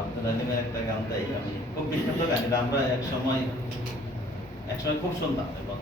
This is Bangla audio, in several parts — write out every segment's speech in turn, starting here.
আব্দুল আলিমের একটা গান তাই আমি খুব বিখ্যাত গান, এটা আমরা এক সময় খুব শুনতাম এবং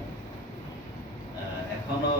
এখনো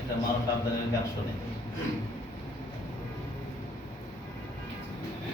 এটা মানুষ আব্দুল আলিমের গান শোনে।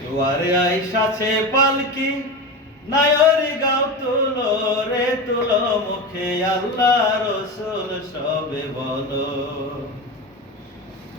দুয়ারে আইসাছে পালকি নায়রি গাও তুলো রে তুলো, মুখে আল্লাহ রসুল সবে বলো।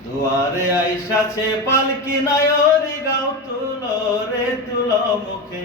দুয়ারে আইসাছে পালকি নায়রি গাও তুলো রে তুলো, মুখে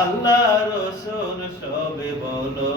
আল্লাহ রসুল সবে বলো।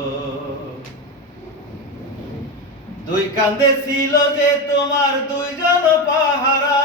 দুই কান্দে ছিল যে তোমার দুইজন পাহারা,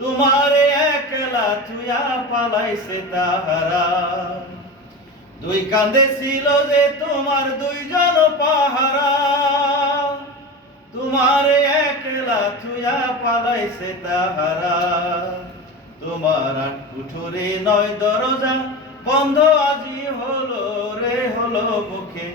তোমারে একলা তুইয়া পালাইছে তাহারা। দুই কান্দে ছিল যে তোমার দুইজন পাহারা, তোমারে একলা তুইয়া পালাইছে তাহারা। তোমার আট কুঠুরি নয় দরজা বন্ধ আজি হলো রে হলো, মুখে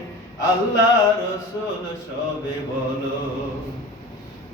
আল্লাহ রসুল সবে বলো।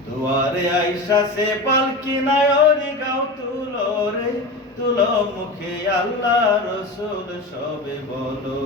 দুয়ারে আইসাছে পালকি নায়রি গাও তুলো রে তুলো, মুখে আল্লাহ রসুল সবে বলো।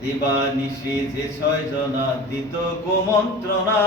দিবানিশি যে 6 জনা দিত কুমন্ত্রণা,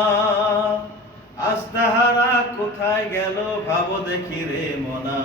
আজ তাহারা কোথায় গেল ভাবো দেখি রে মনা।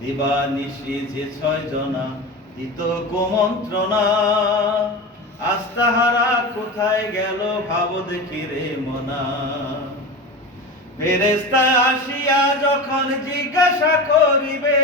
দিবানিশি যে 6 জনা দিত কুমন্ত্রণা, আজ তাহারা কোথায় গেল ভাবো দেখি রে মনা। ফেরেশতা আসিয়া যখন জিজ্ঞাসা করিবে,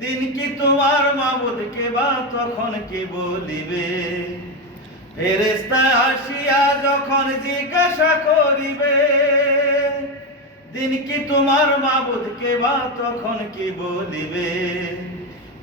দিন কি তোমার মাবুদকে বা তখন কি বলিবে। ফেরেশতা আসিয়া যখন জিজ্ঞাসা করিবে, দিন কি তোমার মাবুদকে বা তখন কি বলিবে।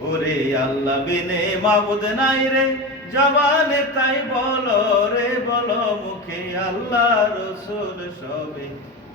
ওরে আল্লাহ বিনে মাবুদ নাই রে, জবানে তাই বলো রে বলো, মুখে আল্লাহ রসুল সবে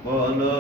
বলো।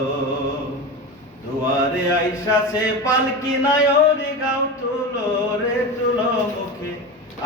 দুয়ারে আইসাছে পালকি নায়রি গাও তুলো রে তুলো, মুখে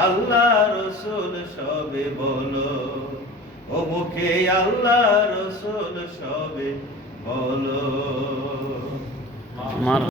আল্লাহ রসুল সবে বলো। ও মুখে আল্লাহ রসুল সবে বলো।